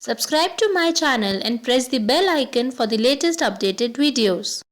Subscribe to my channel and press the bell icon for the latest updated videos.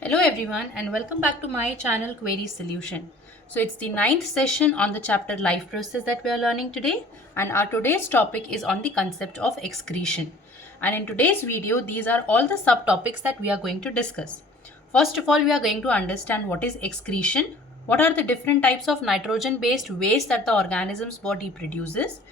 Hello everyone and welcome back to my channel Query Solution. So it's the 9th session on the chapter life process that we are learning today, and our today's topic is on the concept of excretion. And in today's video, these are all the subtopics that we are going to discuss. First of all, we are going to understand what is excretion, what are the different types of nitrogen based waste that the organism's body produces.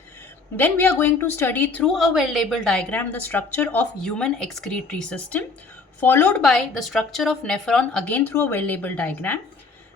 Then we are going to study through a well-labeled diagram the structure of human excretory system, followed by the structure of nephron again through a well-labeled diagram.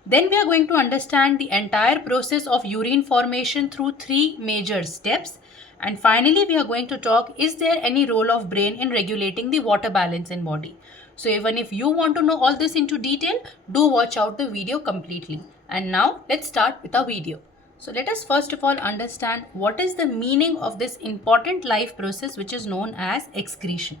Then we are going to understand the entire process of urine formation through three major steps. And finally, we are going to talk, is there any role of brain in regulating the water balance in body? So even if you want to know all this into detail, do watch out the video completely. And now let's start with our video. So let us first of all understand what is the meaning of this important life process which is known as excretion.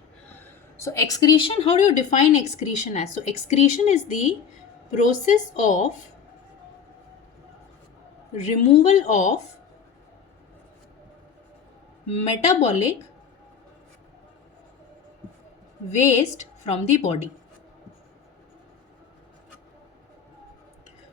So excretion, how do you define excretion as? So excretion is the process of removal of metabolic waste from the body.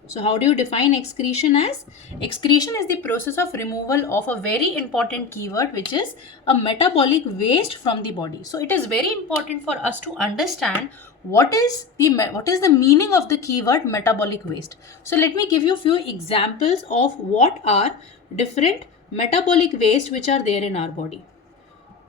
So how do you define excretion as? Excretion is the process of removal of a very important keyword, which is a metabolic waste from the body. So it is very important for us to understand what is the meaning of the keyword metabolic waste. So let me give you a few examples of what are different metabolic waste which are there in our body.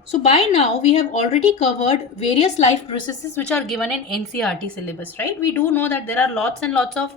So by now we have already covered various life processes which are given in NCERT syllabus, right? We do know that there are lots and lots of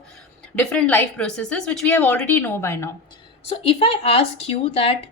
different life processes which we have already know by now. So if I ask you that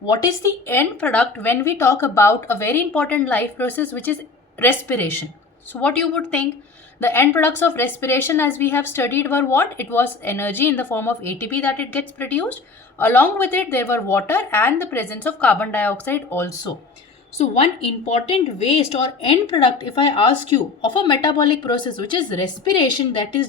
what is the end product when we talk about a very important life process which is respiration, so what you would think? The end products of respiration, as we have studied, were what? It was energy in the form of ATP that it gets produced. Along with it, there were water and the presence of carbon dioxide also. So one important waste or end product, if I ask you, of a metabolic process which is respiration, that is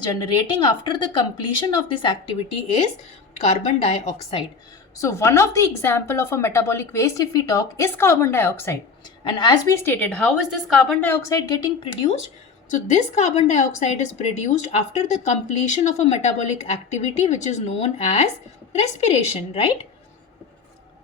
generating after the completion of this activity, is carbon dioxide. So one of the example of a metabolic waste, if we talk, is carbon dioxide. And as we stated, how is this carbon dioxide getting produced? So this carbon dioxide is produced after the completion of a metabolic activity which is known as respiration, right?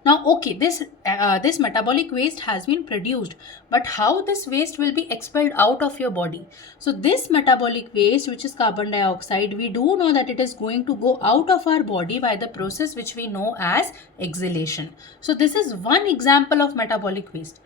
Now, okay, this metabolic waste has been produced, but how this waste will be expelled out of your body? So this metabolic waste, which is carbon dioxide, we do know that it is going to go out of our body by the process which we know as exhalation. So this is one example of metabolic waste.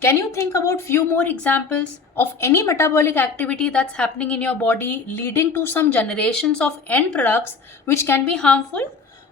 Can you think about few more examples of any metabolic activity that's happening in your body leading to some generations of end products which can be harmful?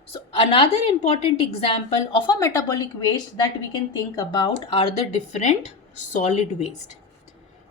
So another important example of a metabolic waste that we can think about are the different solid waste.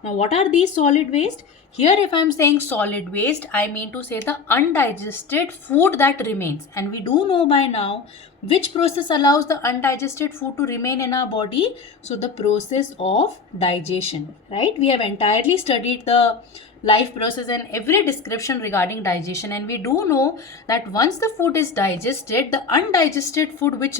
Now what are these solid waste? Here if I am saying solid waste, I mean to say the undigested food that remains. And we do know by now which process allows the undigested food to remain in our body. So the process of digestion, right? We have entirely studied the life process and every description regarding digestion, and we do know that once the food is digested, the undigested food which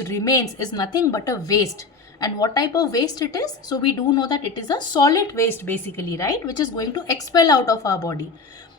remains is nothing but a waste. And what type of waste it is? So we do know that it is a solid waste basically, right, which is going to expel out of our body.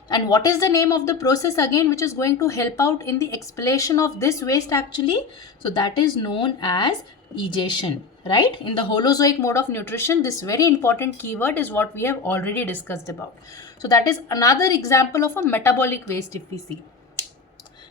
And what is the name of the process again which is going to help out in the expellation of this waste actually? So that is known as egestion, right? In the Holozoic mode of nutrition, this very important keyword is what we have already discussed about. So that is another example of a metabolic waste if we see.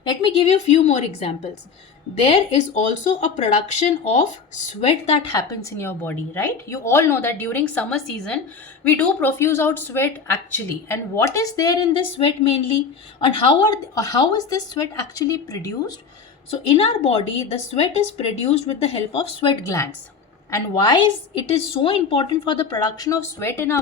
Let me give you a few more examples. There is also a production of sweat that happens in your body, right? You all know that during summer season, we do profuse out sweat actually. And what is there in this sweat mainly? And how is this sweat actually produced? So in our body, the sweat is produced with the help of sweat glands. And why is it is so important for the production of sweat in our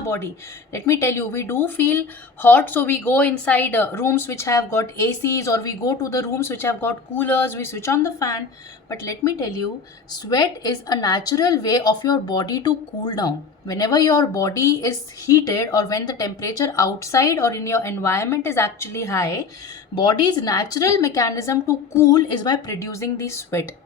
body? Let me tell you, we do feel hot, so we go inside rooms which have got ACs, or we go to the rooms which have got coolers, we switch on the fan. But let me tell you, sweat is a natural way of your body to cool down. Whenever your body is heated, or when the temperature outside or in your environment is actually high, body's natural mechanism to cool is by producing the sweat.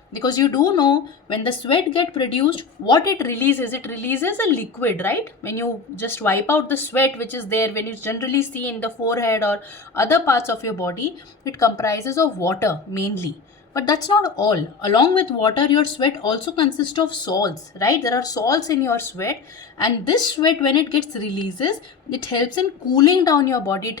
Because you do know when the sweat get produced, what it releases a liquid, right? When you just wipe out the sweat which is there, when you generally see in the forehead or other parts of your body, it comprises of water mainly. But that's not all. Along with water, your sweat also consists of salts, right? There are salts in your sweat, and this sweat, when it gets releases, it helps in cooling down your body. It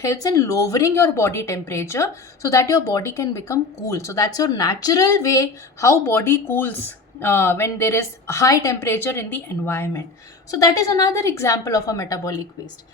helps in lowering your body temperature so that your body can become cool. So that's your natural way how body cools when there is high temperature in the environment. So that is another example of a metabolic waste.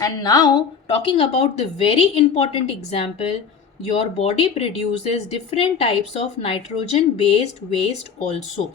And now talking about the very important example, your body produces different types of nitrogen based waste also.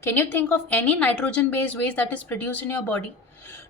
Can you think of any nitrogen based waste that is produced in your body?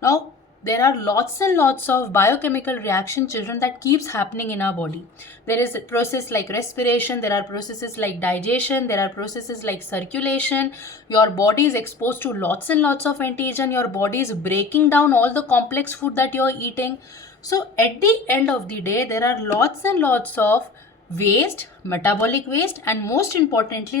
Now, there are lots and lots of biochemical reaction, children, that keeps happening in our body. There is a process like respiration, there are processes like digestion, there are processes like circulation. Your body is exposed to lots and lots of antigen. Your body is breaking down all the complex food that you are eating. So at the end of the day, there are lots and lots of waste, metabolic waste, and most importantly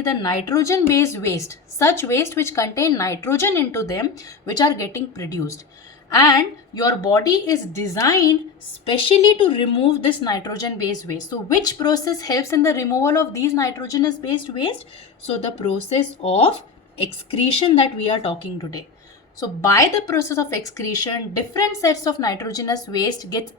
the nitrogen based waste, such waste which contain nitrogen into them, which are getting produced. And your body is designed specially to remove this nitrogen based waste. So which process helps in the removal of these nitrogenous based waste? So the process of excretion that we are talking today. So by the process of excretion, different sets of nitrogenous waste gets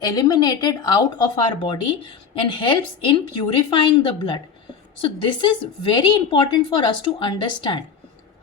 eliminated out of our body and helps in purifying the blood. So this is very important for us to understand.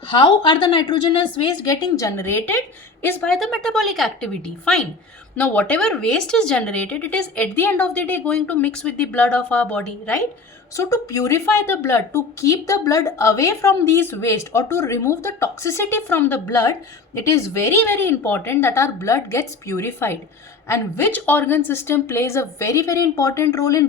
How are the nitrogenous waste getting generated? Is by the metabolic activity. Fine. Now whatever waste is generated, it is at the end of the day going to mix with the blood of our body, right? So to purify the blood, to keep the blood away from these waste, or to remove the toxicity from the blood, it is very, very important that our blood gets purified. And which organ system plays a very, very important role in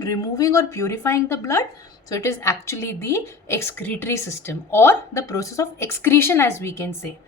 removing or purifying the blood? So it is actually the excretory system, or the process of excretion, as we can say.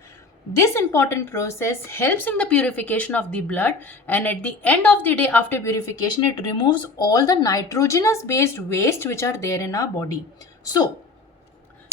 This important process helps in the purification of the blood, and at the end of the day, after purification, it removes all the nitrogenous based waste which are there in our body. So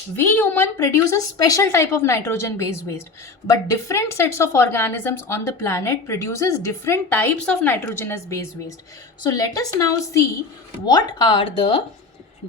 we human produce a special type of nitrogen based waste, but different sets of organisms on the planet produces different types of nitrogenous based waste. So let us now see what are the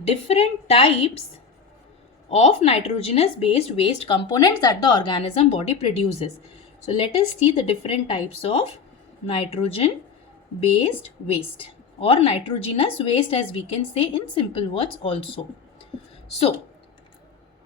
different types of nitrogenous based waste components that the organism body produces. So let us see the different types of nitrogen based waste, or nitrogenous waste, as we can say in simple words also. So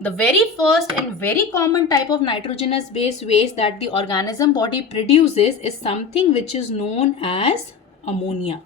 the very first and very common type of nitrogenous based waste that the organism body produces is something which is known as ammonia.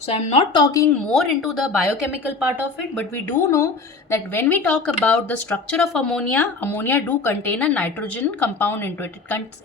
So I'm not talking more into the biochemical part of it, but we do know that when we talk about the structure of ammonia, ammonia do contain a nitrogen compound into it.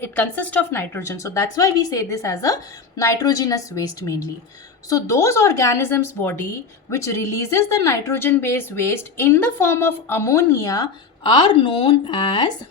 It consists of nitrogen. So that's why we say this as a nitrogenous waste mainly. So those organisms body which releases the nitrogen based waste in the form of ammonia are known as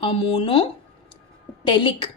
ammonotelic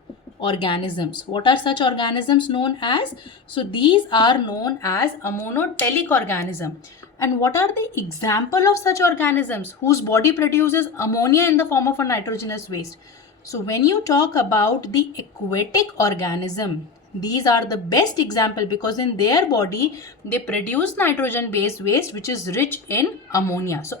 organisms. What are such organisms known as? So these are known as ammonotelic organism. And what are the example of such organisms whose body produces ammonia in the form of a nitrogenous waste? So when you talk about the aquatic organism, these are the best example, because in their body they produce nitrogen based waste which is rich in ammonia. So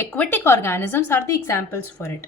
aquatic organisms are the examples for it.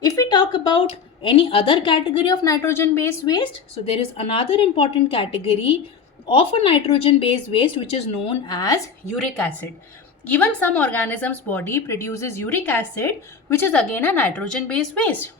If we talk about any other category of nitrogen based waste, so there is another important category of a nitrogen based waste which is known as uric acid. Even some organisms body produces uric acid, which is again a nitrogen based waste.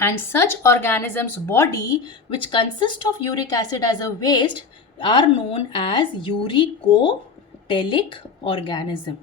And such organisms body which consist of uric acid as a waste are known as uricotelic organism.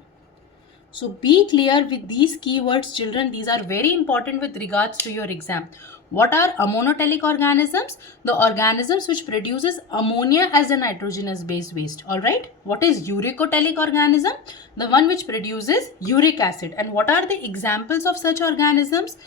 So be clear with these keywords, children. These are very important with regards to your exam. What are ammonotelic organisms? The organisms which produces ammonia as a nitrogenous based waste. Alright. What is uricotelic organism? The one which produces uric acid. And what are the examples of such organisms?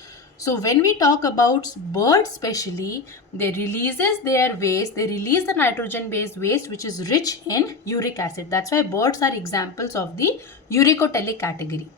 So when we talk about birds especially, they releases their waste, they release the nitrogen based waste which is rich in uric acid. That's why birds are examples of the uricotelic category.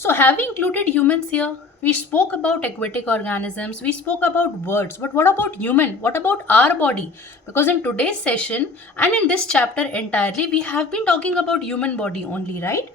So have we included humans here? We spoke about aquatic organisms, we spoke about birds, but what about human? What about our body? Because in today's session and in this chapter entirely, we have been talking about human body only, right?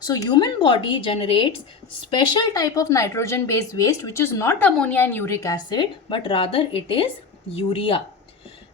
So human body generates special type of nitrogen based waste which is not ammonia and uric acid, but rather it is urea.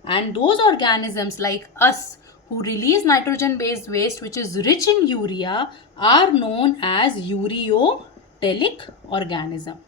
And those organisms like us who release nitrogen based waste which is rich in urea are known as ureotelic organism.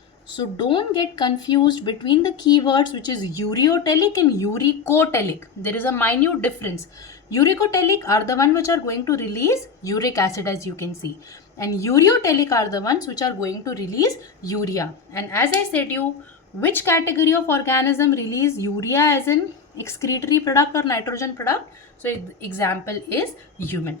So don't get confused between the keywords which is ureotelic and uricotelic. There is a minute difference. Uricotelic are the ones which are going to release uric acid, as you can see, and ureotelic are the ones which are going to release urea. And as I said you, which category of organism release urea as an excretory product or nitrogen product? So example is human.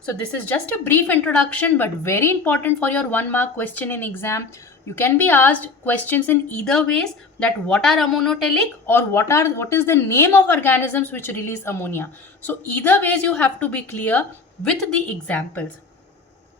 So this is just a brief introduction, but very important for your 1 mark question in exam. You can be asked questions in either ways, that what are ammonotelic or what is the name of organisms which release ammonia. So either ways you have to be clear with the examples.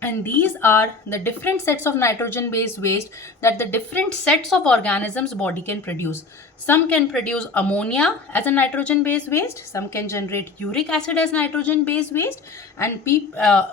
And these are the different sets of nitrogen based waste that the different sets of organisms body can produce. Some can produce ammonia as a nitrogen based waste, some can generate uric acid as nitrogen based waste, and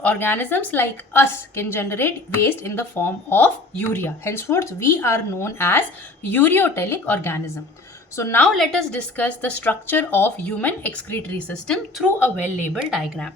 organisms like us can generate waste in the form of urea. Henceforth we are known as ureotelic organism. So now let us discuss the structure of human excretory system through a well labeled diagram.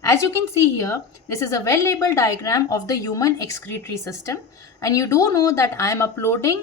As you can see here, this is a well-labeled diagram of the human excretory system, and you do know that I am uploading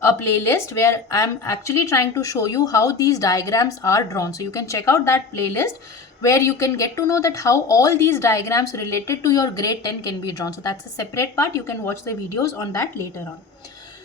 a playlist where I am actually trying to show you how these diagrams are drawn. So you can check out that playlist where you can get to know that how all these diagrams related to your grade 10 can be drawn. So that's a separate part. You can watch the videos on that later on.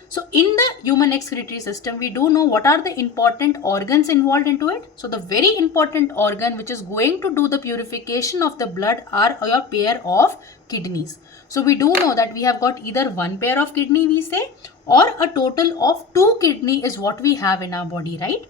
So in the human excretory system, we do know what are the important organs involved into it. So the very important organ which is going to do the purification of the blood are your pair of kidneys. So we do know that we have got either one pair of kidney, we say, or a total of 2 kidney is what we have in our body, right?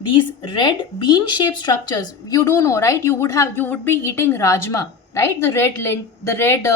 These red bean shaped structures, you do know, right? You would be eating rajma, right? The red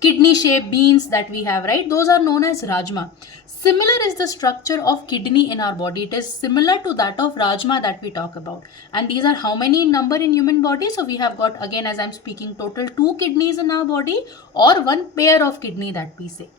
kidney shaped beans that we have, right? Those are known as rajma. Similar is the structure of kidney in our body. It is similar to that of rajma that we talk about. And these are how many in number in human body? So we have got, again, as I'm speaking, total 2 kidneys in our body, or one pair of kidney that we say.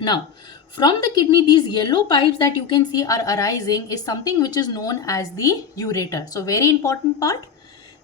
Now, from the kidney, these yellow pipes that you can see are arising is something which is known as the ureter. So very important part.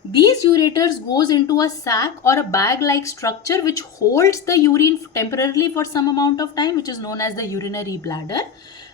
These ureters goes into a sac or a bag-like structure which holds the urine temporarily for some amount of time, which is known as the urinary bladder.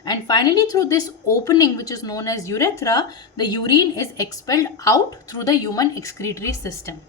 And finally, through this opening, which is known as urethra, the urine is expelled out through the human excretory system.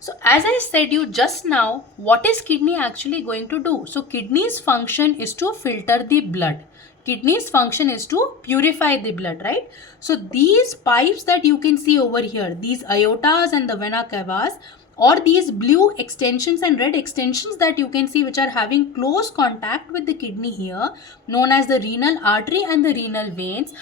So as I said you just now, what is kidney actually going to do? So kidney's function is to filter the blood. Kidney's function is to purify the blood, right? So these pipes that you can see over here, these aortas and the vena cavas, or these blue extensions and red extensions that you can see which are having close contact with the kidney here, known as the renal artery and the renal veins,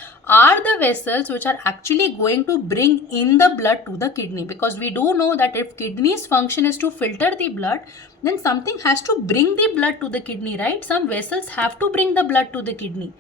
are the vessels which are actually going to bring in the blood to the kidney. Because we do know that if kidney's function is to filter the blood, then something has to bring the blood to the kidney, right? Some vessels have to bring the blood to the kidney.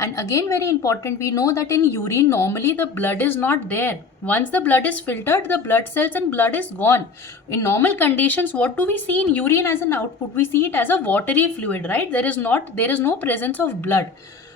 And again, very important, we know that in urine normally the blood is not there. Once the blood is filtered, the blood cells and blood is gone. In normal conditions, what do we see in urine as an output? We see it as a watery fluid, right? There is no presence of blood.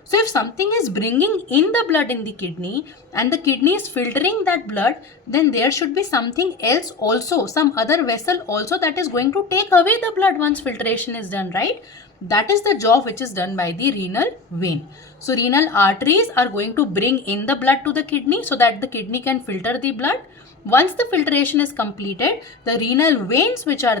So if something is bringing in the blood in the kidney and the kidney is filtering that blood, then there should be something else also, some other vessel also that is going to take away the blood once filtration is done, right? That is the job which is done by the renal vein. So renal arteries are going to bring in the blood to the kidney so that the kidney can filter the blood. Once the filtration is completed, the renal veins which are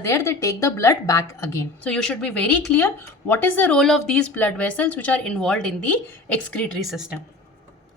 there, they take the blood back again. So you should be very clear what is the role of these blood vessels which are involved in the excretory system.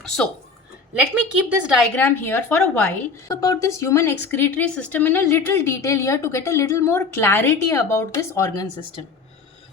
So let me keep this diagram here for a while about this human excretory system in a little detail here to get a little more clarity about this organ system.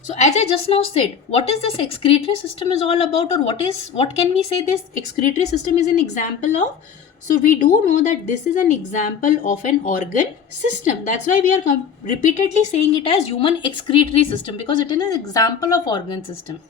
So as I just now said, what is this excretory system is all about, or what can we say this excretory system is an example of? So we do know that this is an example of an organ system. That's why we are repeatedly saying it as human excretory system, because it is an example of organ system.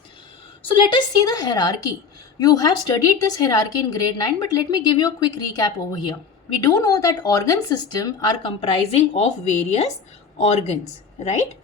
So let us see the hierarchy. You have studied this hierarchy in grade 9, but let me give you a quick recap over here. We do know that organ system are comprising of various organs, right?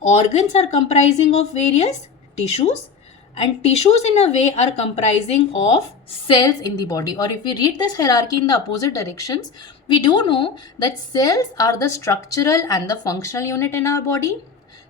Organs are comprising of various tissues, and tissues in a way are comprising of cells in the body. Or if we read this hierarchy in the opposite directions, we do know that cells are the structural and the functional unit in our body.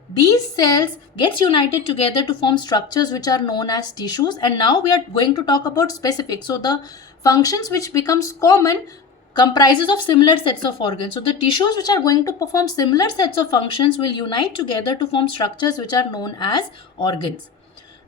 These cells gets united together to form structures which are known as tissues, and now we are going to talk about specific. So the functions which becomes common comprises of similar sets of organs. So the tissues which are going to perform similar sets of functions will unite together to form structures which are known as organs.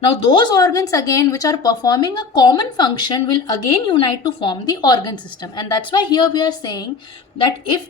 Now those organs again which are performing a common function will again unite to form the organ system, and that's why here we are saying that if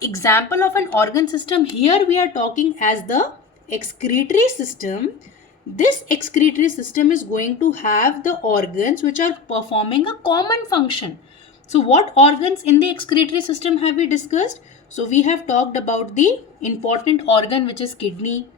example of an organ system, here we are talking as the excretory system. This excretory system is going to have the organs which are performing a common function. So what organs in the excretory system have we discussed? So we have talked about the important organ which is kidney.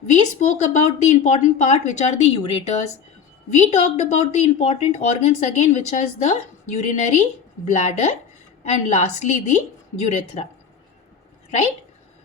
We spoke about the important part which are the ureters. We talked about the important organs again which is the urinary bladder, and lastly the urethra, right?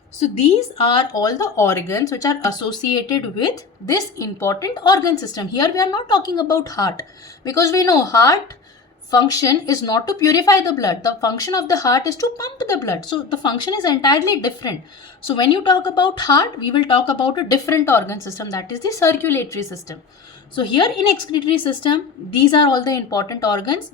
So these are all the organs which are associated with this important organ system. Here we are not talking about heart, because we know heart function is not to purify the blood. The function of the heart is to pump the blood. So the function is entirely different. So when you talk about heart, we will talk about a different organ system, that is the circulatory system. So here in excretory system, these are all the important organs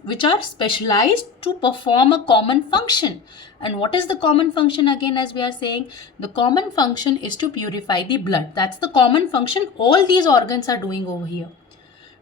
which are specialized to perform a common function. And what is the common function again, as we are saying? The common function is to purify the blood. That's the common function all these organs are doing over here.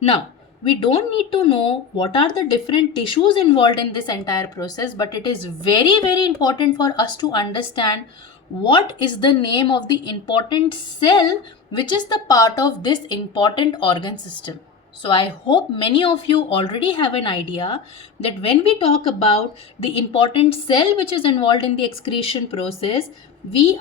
Now, we don't need to know what are the different tissues involved in this entire process, but it is very, very important for us to understand what is the name of the important cell which is the part of this important organ system. So I hope many of you already have an idea that when we talk about the important cell which is involved in the excretion process, we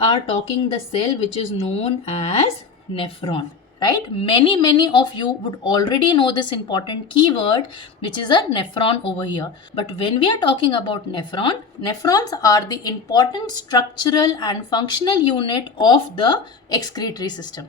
are talking the cell which is known as nephron. Right? Many of you would already know this important keyword, which is a nephron over here. But when we are talking about nephron, nephrons are the important structural and functional unit of the excretory system.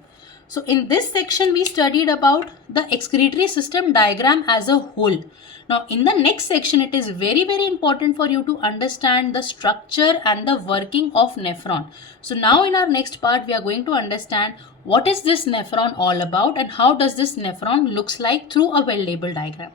So in this section, we studied about the excretory system diagram as a whole. Now in the next section, it is very, very important for you to understand the structure and the working of nephron. So now in our next part, we are going to understand what is this nephron all about and how does this nephron looks like through a well-labeled diagram.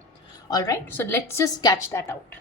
Alright, so let's just sketch that out.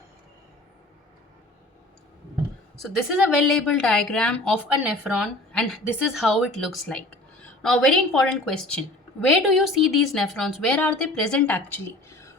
So this is a well-labeled diagram of a nephron and this is how it looks like. Now, a very important question. Where do you see these nephrons? Where are they present actually?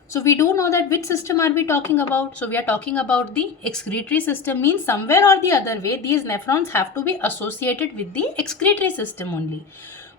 So we do know that which system are we talking about? So we are talking about the excretory system, means somewhere or the other way these nephrons have to be associated with the excretory system only.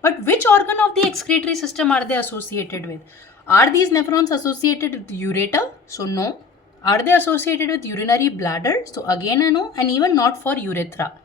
But which organ of the excretory system are they associated with? Are these nephrons associated with the ureter? So no. Are they associated with urinary bladder? So again a no, and even not for urethra.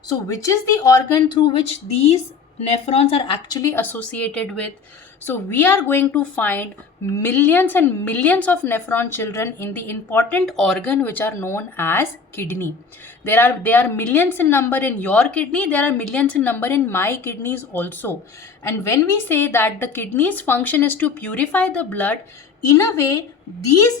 So which is the organ through which these nephrons are actually associated with? So we are going to find millions and millions of nephron children in the important organ which are known as kidney. There are millions in number in your kidney. There are millions in number in my kidneys also. And when we say that the kidney's function is to purify the blood, in a way, these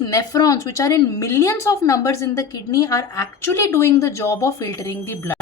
nephrons which are in millions of numbers in the kidney are actually doing the job of filtering the blood.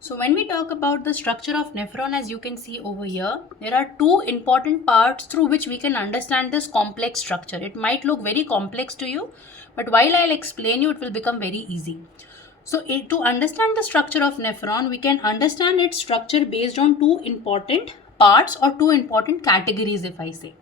So when we talk about the structure of nephron, as you can see over here, there are two important parts through which we can understand this complex structure. It might look very complex to you, but while I'll explain you, it will become very easy. So to understand the structure of nephron, we can understand its structure based on two important parts or two important categories, if I say.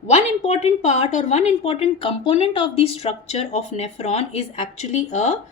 One important part or one important component of the structure of nephron is actually a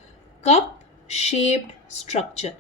cup-shaped structure.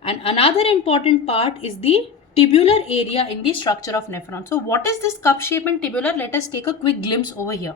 And another important part is the tubular area in the structure of nephron. So what is this cup shape and tubular? Let us take a quick glimpse over here.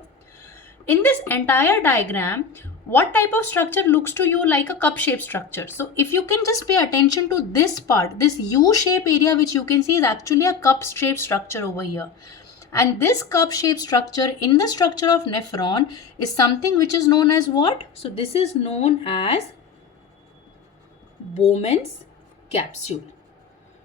In this entire diagram, What type of structure looks to you like a cup-shaped structure? So if you can just pay attention to this part, this U-shape area which you can see is actually a cup-shaped structure over here. And this cup-shaped structure in the structure of nephron is something which is known as what? So this is known as Bowman's capsule.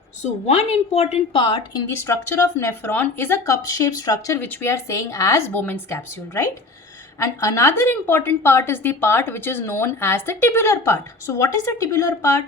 So one important part in the structure of nephron is a cup-shaped structure which we are saying as Bowman's capsule, right? And another important part is the part which is known as the tubular part. So what is the tubular part?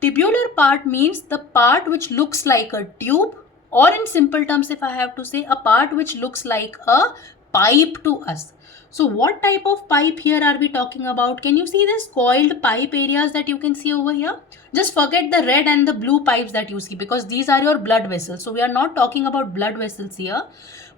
Tubular part means the part which looks like a tube, or in simple terms if I have to say, a part which looks like a pipe to us. So what type of pipe here are we talking about? Can you see this coiled pipe areas that you can see over here? Just forget the red and the blue pipes that you see, because these are your blood vessels. So we are not talking about blood vessels here.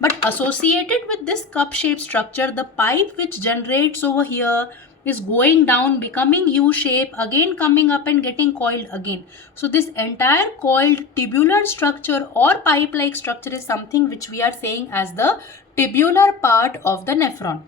But associated with this cup-shaped structure, the pipe which generates over here is going down, becoming U-shape, again coming up and getting coiled again. So this entire coiled tubular structure or pipe-like structure is something which we are saying as the tubular part of the nephron.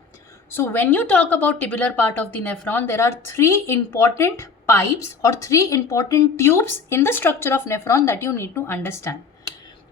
So when you talk about tubular part of the nephron, there are three important pipes or three important tubes in the structure of nephron that you need to understand.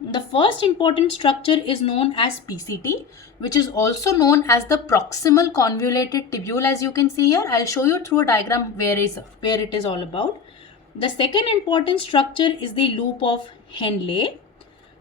The first important structure is known as PCT, which is also known as the proximal convoluted tubule, as you can see here. I'll show you through a diagram where it is all about. The second important structure is the loop of Henle.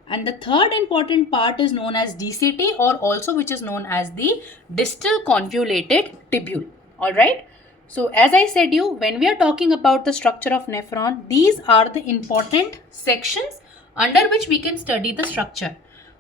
And the third important part is known as DCT, or also which is known as the distal convoluted tubule. Alright. So as I said you, when we are talking about the structure of nephron, these are the important sections under which we can study the structure.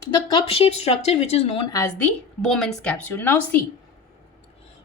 The cup-shaped structure which is known as the Bowman's capsule. Now see,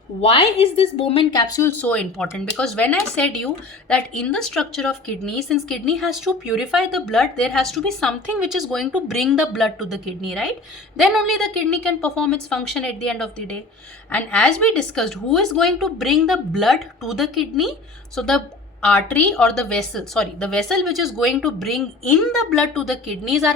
why is this Bowman capsule so important? Because when I said you that in the structure of kidney, since kidney has to purify the blood, there has to be something which is going to bring the blood to the kidney, right? Then only the kidney can perform its function at the end of the day. And as we discussed, who is going to bring the blood to the kidney? So the artery or the vessel which is going to bring in the blood to the kidneys are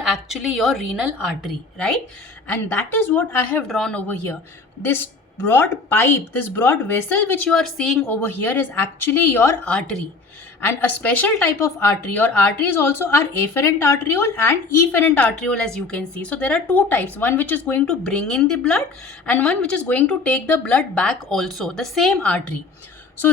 actually your renal artery, right? And that is what I have drawn over here. This broad pipe, this broad vessel which you are seeing over here is actually your artery, and a special type of artery. Your arteries also are afferent arteriole and efferent arteriole, as you can see. So there are two types, one which is going to bring in the blood and one which is going to take the blood back also, the same artery. So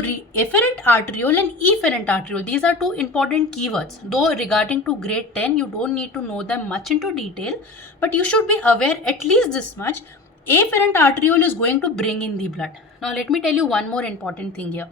afferent arteriole and efferent arteriole, these are two important keywords. Though regarding to grade 10, you don't need to know them much into detail, but you should be aware at least this much. Afferent arteriole is going to bring in the blood. Now let me tell you one more important thing here.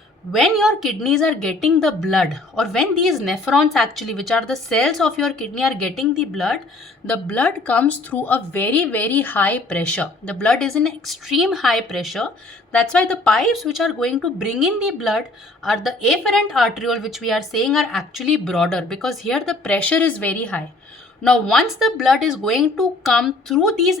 When your kidneys are getting the blood, or when these nephrons actually, which are the cells of your kidney, are getting the blood comes through a very high pressure. The blood is in extreme high pressure. That's why the pipes which are going to bring in the blood are the afferent arteriole, which we are saying are actually broader, because here the pressure is very high. Now once the blood is going to come through these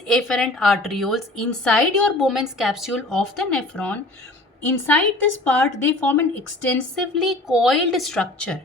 afferent arterioles inside your Bowman's capsule of the nephron, inside this part they form an extensively coiled structure,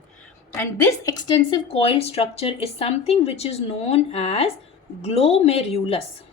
and this extensive coiled structure is something which is known as glomerulus.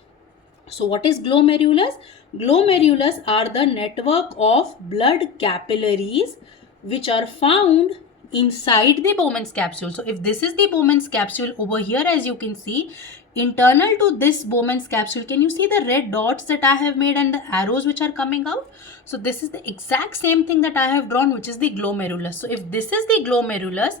So what is glomerulus? Glomerulus are the network of blood capillaries which are found inside the Bowman's capsule. So if this is the Bowman's capsule over here, as you can see, internal to this Bowman's capsule, can you see the red dots that I have made and the arrows which are coming out? So this is the exact same thing that I have drawn, which is the glomerulus. So if this is the glomerulus,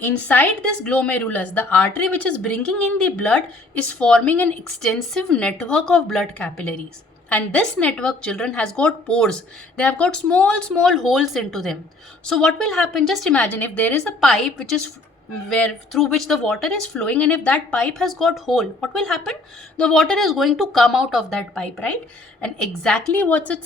inside this glomerulus, the artery which is bringing in the blood is forming an extensive network of blood capillaries. And this network, children, has got pores. They have got small holes into them. So what will happen? Just imagine if there is a pipe which is through which the water is flowing, and if that pipe has got hole, what will happen? The water is going to come out of that pipe, right? And exactly what's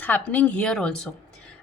happening here also.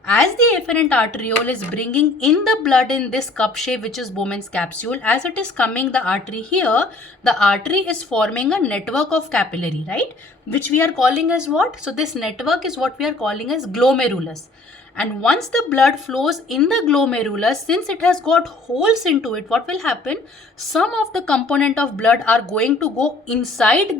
As the afferent arteriole is bringing in the blood in this cup shape, which is Bowman's capsule, as it is coming the artery here, the artery is forming a network of capillary, right? Which we are calling as what? So this network is what we are calling as glomerulus. And once the blood flows in the glomerulus, since it has got holes into it, what will happen? Some of the component of blood are going to go inside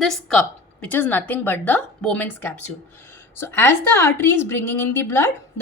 this cup, which is nothing but the Bowman's capsule. So as the artery is bringing in the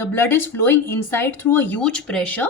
blood is flowing inside through a huge pressure,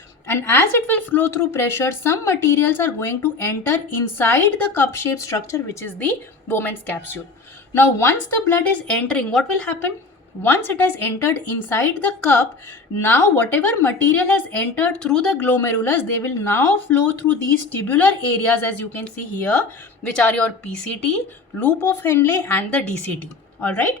and as it will flow through pressure, some materials are going to enter inside the cup-shaped structure, which is the Bowman's capsule. Now once the blood is entering, what will happen? Once it has entered inside the cup, now whatever material has entered through the glomerulus, they will now flow through these tubular areas, as you can see here, which are your PCT, loop of Henle and the DCT. Alright,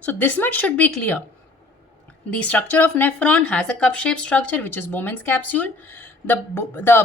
so this much should be clear. The structure of nephron has a cup-shaped structure, which is Bowman's capsule. The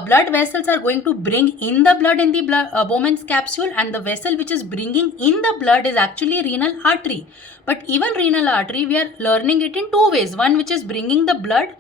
blood vessels are going to bring in the blood in the Bowman's capsule, and the vessel which is bringing in the blood is actually renal artery. But even renal artery, we are learning it in two ways. One which is bringing the blood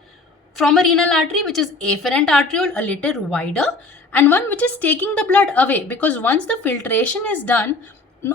from a renal artery, which is afferent arteriole, a little wider, and one which is taking the blood away, because once the filtration is done,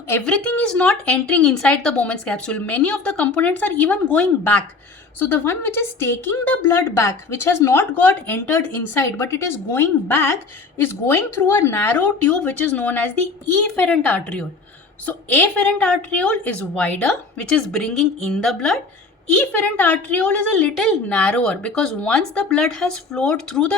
everything is not entering inside the Bowman's capsule. Many of the components are even going back. So the one which is taking the blood back, which has not got entered inside, but it is going back, is going through a narrow tube which is known as the efferent arteriole. So afferent arteriole is wider, which is bringing in the blood. Efferent arteriole is a little narrower, because once the blood has flowed through the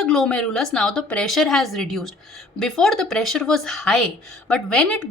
glomerulus, now the pressure has reduced. Before, the pressure was high, but when it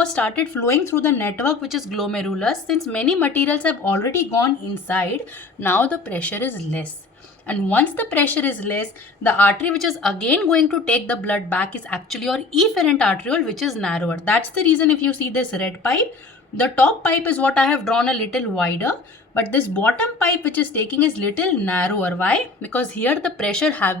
started flowing through the network, which is glomerulus, since many materials have already gone inside, now the pressure is less. And once the pressure is less, the artery which is again going to take the blood back is actually your efferent arteriole, which is narrower. That's the reason if you see this red pipe, the top pipe is what I have drawn a little wider, but this bottom pipe which is taking is little narrower. Why? Because here the pressure have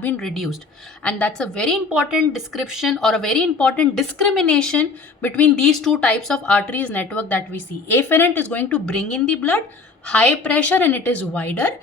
been reduced, and that's a very important description or a very important discrimination between these two types of arteries network that we see. Afferent is going to bring in the blood, high pressure, and it is wider.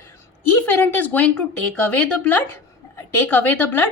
Efferent is going to take away the blood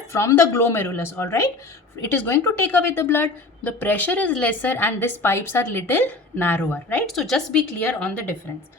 from the glomerulus. All right, it is going to take away the blood, the pressure is lesser, and these pipes are little narrower, right? So just be clear on the difference.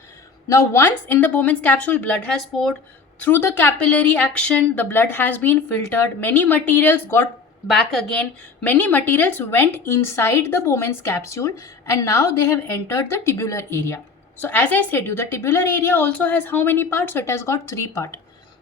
Now once in the Bowman's capsule, blood has poured through the capillary action, the blood has been filtered, many materials got back again, many materials went inside the Bowman's capsule, and now they have entered the tubular area. So as I said you, the tubular area also has how many parts? So it has got 3 parts.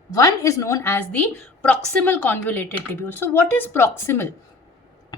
One is known as the proximal convoluted tubule. So what is proximal?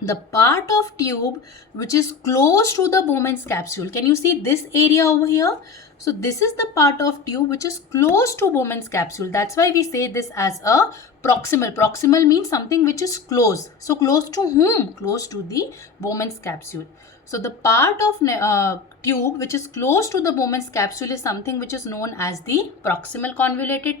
The part of tube which is close to the Bowman's capsule. Can you see this area over here? So this is the part of tube which is close to Bowman's capsule. That's why we say this as a proximal. Proximal means something which is close. So close to whom? Close to the Bowman's capsule. So the part of tube which is close to the Bowman's capsule is something which is known as the proximal convoluted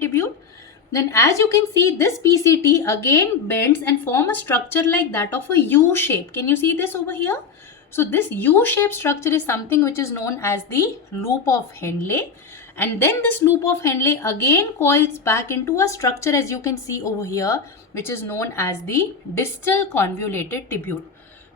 tubule. Then as you can see, this PCT again bends and form a structure like that of a U shape. Can you see this over here? So this U-shaped structure is something which is known as the loop of Henle. And then this loop of Henle again coils back into a structure, as you can see over here, which is known as the distal convoluted tubule.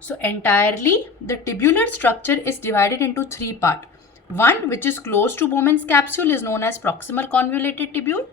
So entirely the tubular structure is divided into 3 parts. One which is close to Bowman's capsule is known as proximal convoluted tubule.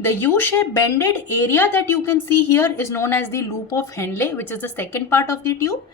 The U-shaped bended area that you can see here is known as the loop of Henle, which is the second part of the tube.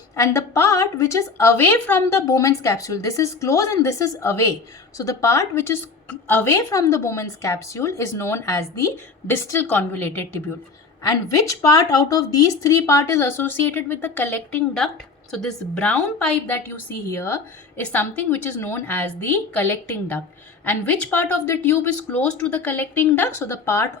And the part which is away from the Bowman's capsule, this is close and this is away. So the part which is away from the Bowman's capsule is known as the distal convoluted tubule. And which part out of these 3 parts is associated with the collecting duct? So this brown pipe that you see here is something which is known as the collecting duct. And which part of the tube is close to the collecting duct? So the part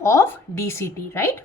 of DCT, right?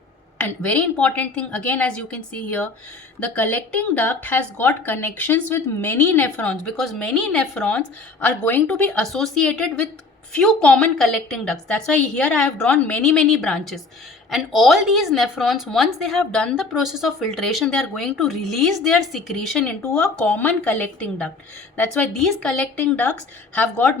And very important thing again, as you can see here, the collecting duct has got connections with many nephrons, because many nephrons are going to be associated with few common collecting ducts. That's why here I have drawn many branches. And all these nephrons, once they have done the process of filtration, they are going to release their secretion into a common collecting duct. That's why these collecting ducts have got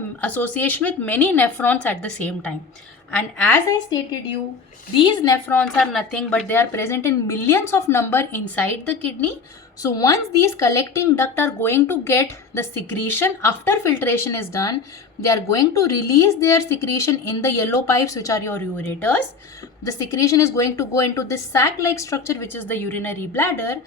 association with many nephrons at the same time. And as I stated you, these nephrons are nothing but they are present in millions of number inside the kidney. So once these collecting ducts are going to get the secretion after filtration is done, they are going to release their secretion in the yellow pipes, which are your ureters. The secretion is going to go into this sac-like structure, which is the urinary bladder,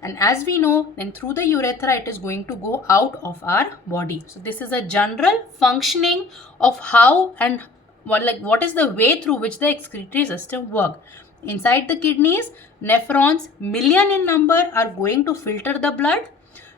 and as we know, then through the urethra it is going to go out of our body. So this is a general functioning of how and what is the way through which the excretory system work. Inside the kidneys, nephrons, million in number, are going to filter the blood.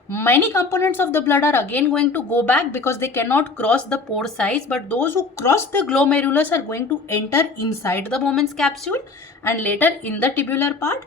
Many components of the blood are again going to go back because they cannot cross the pore size, but those who cross the glomerulus are going to enter inside the Bowman's capsule and later in the tubular part.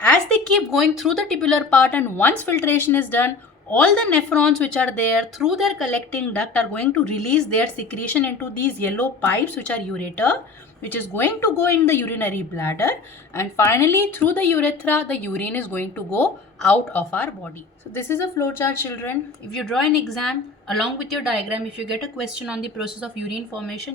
As they keep going through the tubular part, and once filtration is done, all the nephrons which are there through their collecting duct are going to release their secretion into these yellow pipes, which are ureter, which is going to go in the urinary bladder, and finally through the urethra the urine is going to go out of our body. So this is a flowchart, children. If you draw an exam along with your diagram, if you get a question on the process of urine formation,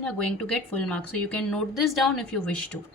you are going to get full marks. So you can note this down if you wish to.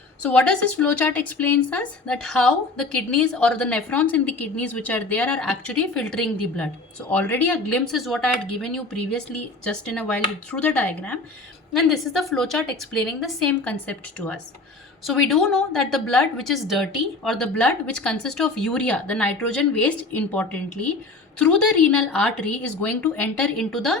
So what does this flowchart explains us? That how the kidneys or the nephrons in the kidneys which are there are actually filtering the blood. So already a glimpse is what I had given you previously just in a while through the diagram, and this is the flowchart explaining the same concept to us. So we do know that the blood which is dirty, or the blood which consists of urea, the nitrogen waste importantly, through the renal artery is going to enter into the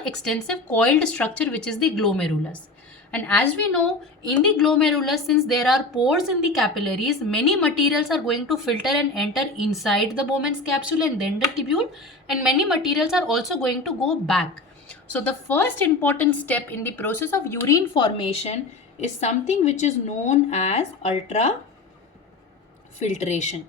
extensive coiled structure which is the glomerulus. And as we know, in the glomerulus, since there are pores in the capillaries, many materials are going to filter and enter inside the Bowman's capsule and then the tubule, and many materials are also going to go back. So the first important step in the process of urine formation is something which is known as ultrafiltration.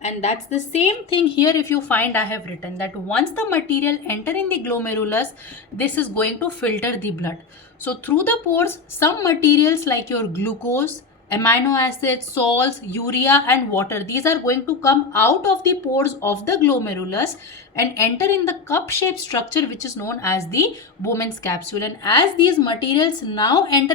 And that's the same thing here. If you find, I have written that once the material enter in the glomerulus, this is going to filter the blood. So through the pores, some materials like your glucose, amino acids, salts, urea and water, these are going to come out of the pores of the glomerulus and enter in the cup-shaped structure which is known as the Bowman's capsule. And as these materials now enter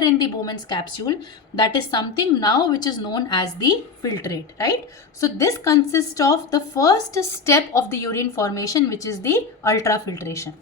in the Bowman's capsule, that is something now which is known as the filtrate, right? So this consists of the first step of the urine formation, which is the ultrafiltration.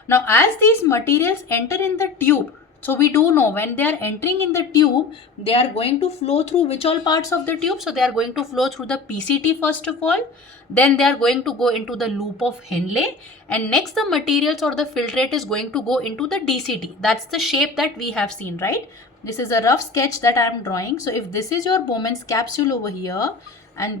Now as these materials enter in the tube, so we do know when they are entering in the tube, they are going to flow through which all parts of the tube? So they are going to flow through the PCT first of all, then they are going to go into the loop of Henle, and next the materials or the filtrate is going to go into the DCT. That's the shape that we have seen, right? This is a rough sketch that I am drawing. So if this is your Bowman's capsule over here, and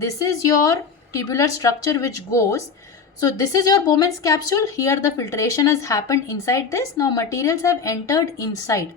this is your tubular structure which goes, so this is your Bowman's capsule. Here the filtration has happened inside this. Now materials have entered inside.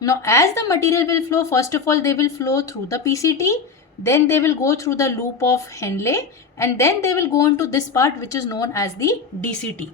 Now as the material will flow, first of all they will flow through the PCT, then they will go through the loop of Henle, and then they will go into this part which is known as the DCT.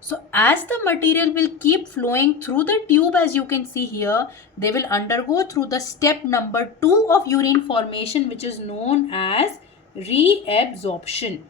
So as the material will keep flowing through the tube, as you can see here, they will undergo through the step number 2 of urine formation, which is known as reabsorption.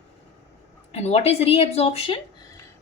And what is reabsorption?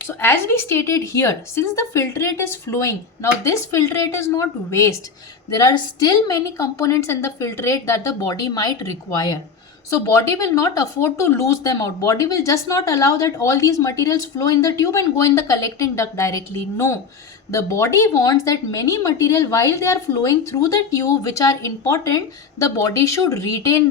So as we stated here, since the filtrate is flowing, now this filtrate is not waste. There are still many components in the filtrate that the body might require. So body will not afford to lose them out. Body will just not allow that all these materials flow in the tube and go in the collecting duct directly. No. The body wants that many material, while they are flowing through the tube which are important, the body should retain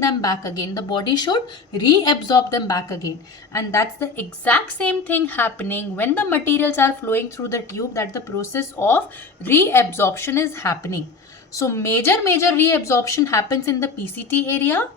them back again. The body should reabsorb them back again. And that's the exact same thing happening when the materials are flowing through the tube, that the process of reabsorption is happening. So major reabsorption happens in the PCT area.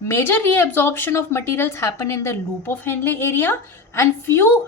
Major reabsorption of materials happen in the loop of Henle area, and a few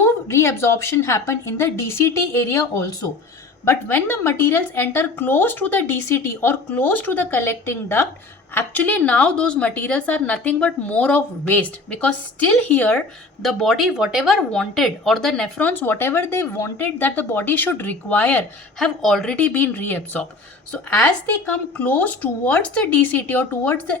reabsorption happen in the DCT area also. But when the materials enter close to the DCT or close to the collecting duct, actually now those materials are nothing but more of waste, because still here the body whatever wanted, or the nephrons whatever they wanted that the body should require, have already been reabsorbed. So as they come close towards the DCT or towards the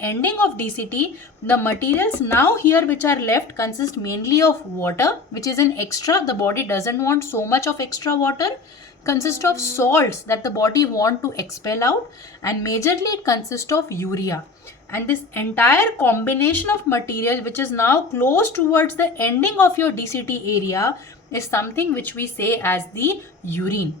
ending of DCT, the materials now here which are left consist mainly of water, which is an extra. The body doesn't want so much of extra water. Consist of salts that the body want to expel out, and majorly it consists of urea. And this entire combination of material which is now close towards the ending of your DCT area is something which we say as the urine.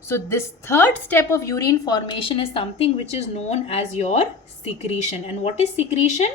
So this third step of urine formation is something which is known as your secretion. And what is secretion?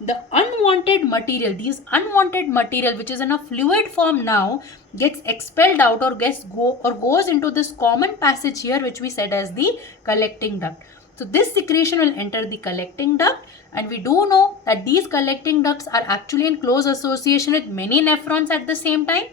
The unwanted material, these unwanted material which is in a fluid form now, gets expelled out or goes into this common passage here, which we said as the collecting duct. So this secretion will enter the collecting duct, and we do know that these collecting ducts are actually in close association with many nephrons at the same time.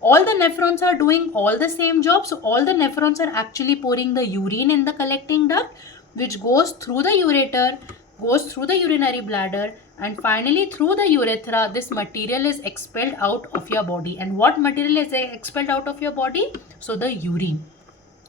All the nephrons are doing all the same job. So all the nephrons are actually pouring the urine in the collecting duct, which goes through the ureter, goes through the urinary bladder, and finally through the urethra. This material is expelled out of your body. And what material is expelled out of your body? So the urine.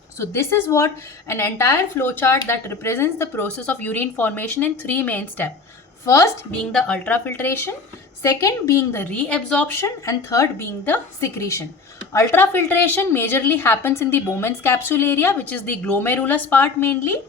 So this is what an entire flowchart that represents the process of urine formation in three main steps. First being the ultrafiltration, second being the reabsorption, and third being the secretion. Ultrafiltration majorly happens in the Bowman's capsule area, which is the glomerulus part mainly.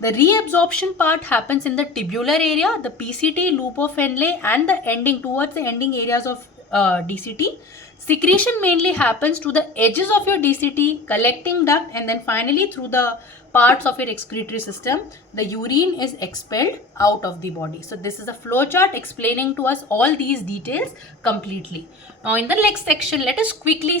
The reabsorption part happens in the tubular area, the PCT, loop of Henle, and the ending towards the ending areas of DCT. Secretion mainly happens to the edges of your DCT, collecting duct, and then finally through the parts of your excretory system, the urine is expelled out of the body. So this is a flowchart explaining to us all these details completely. Now in the next section, let us quickly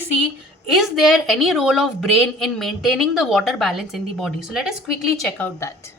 see, is there any role of brain in maintaining the water balance in the body? So let us quickly check out that.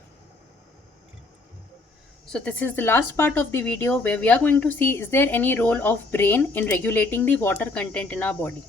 So this is the last part of the video where we are going to see, is there any role of brain in regulating the water content in our body?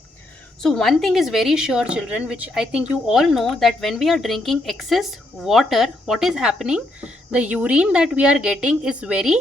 So one thing is very sure, children, which I think you all know, that when we are drinking excess water, what is happening? The urine that we are getting is very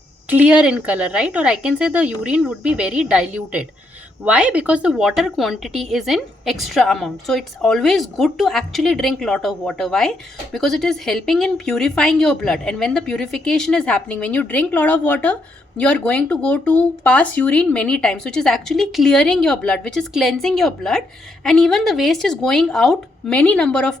clear in color, right? Or I can say the urine would be very diluted. Why? Because the water quantity is in extra amount. So it's always good to actually drink lot of water. Why? Because it is helping in purifying your blood. And when the purification is happening, when you drink lot of water, you are going to go to pass urine many times, which is actually clearing your blood, which is cleansing your blood. And even the waste is going out many number of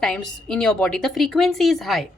times in your body. The frequency is high.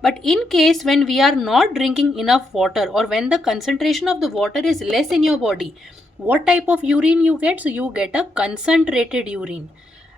But in case when we are not drinking enough water, or when the concentration of the water is less in your body, what type of urine you get? So you get a concentrated urine.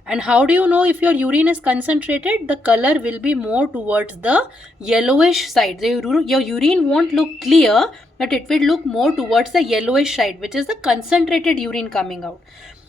And how do you know if your urine is concentrated? The color will be more towards the yellowish side. Your urine won't look clear, but it will look more towards the yellowish side, which is the concentrated urine coming out.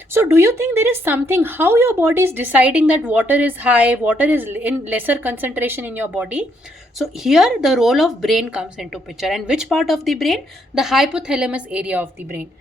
So do you think there is something, how your body is deciding that water is high, water is in lesser concentration in your body? So here the role of brain comes into picture. And which part of the brain? The hypothalamus area of the brain.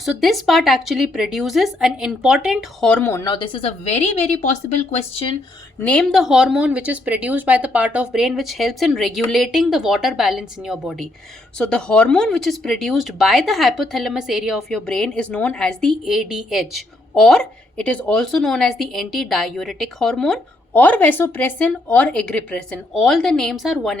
So this part actually produces an important hormone. Now this is a very possible question. Name the hormone which is produced by the part of brain which helps in regulating the water balance in your body. So the hormone which is produced by the hypothalamus area of your brain is known as the ADH, or it is also known as the antidiuretic hormone, or vasopressin, or agripressin. All the names are one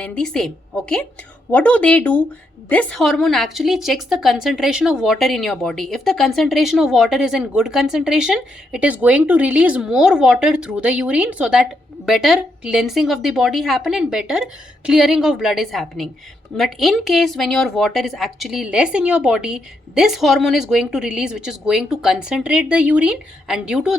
and the same. Okay. What do? This hormone actually checks the concentration of water in your body. If the concentration of water is in good concentration, it is going to release more water through the urine, so that better cleansing of the body happen and better clearing of blood is happening. But in case when your water is actually less in your body, this hormone is going to release, which is going to concentrate the urine, and due to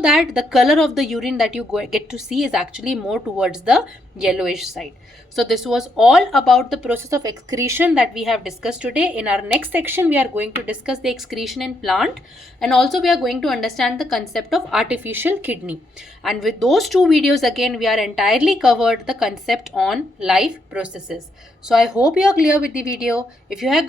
that the color of the urine that you get to see is actually more towards the yellowish side. So this was all about the process of excretion that we have discussed today. In our next section, we are going to discuss the excretion in plant, and also we are going to understand the concept of artificial kidney. And with those two videos, again, we are entirely covered the concept on life processes. So I hope you are clear with the video. If you have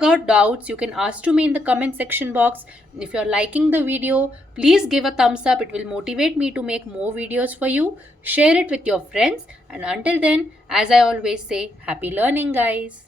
got doubts, you can ask to me in the comment section box. If you are liking the video, please give a thumbs up. It will motivate me to make more videos for you. Share it with your friends. And until then, as I always say, happy learning, guys.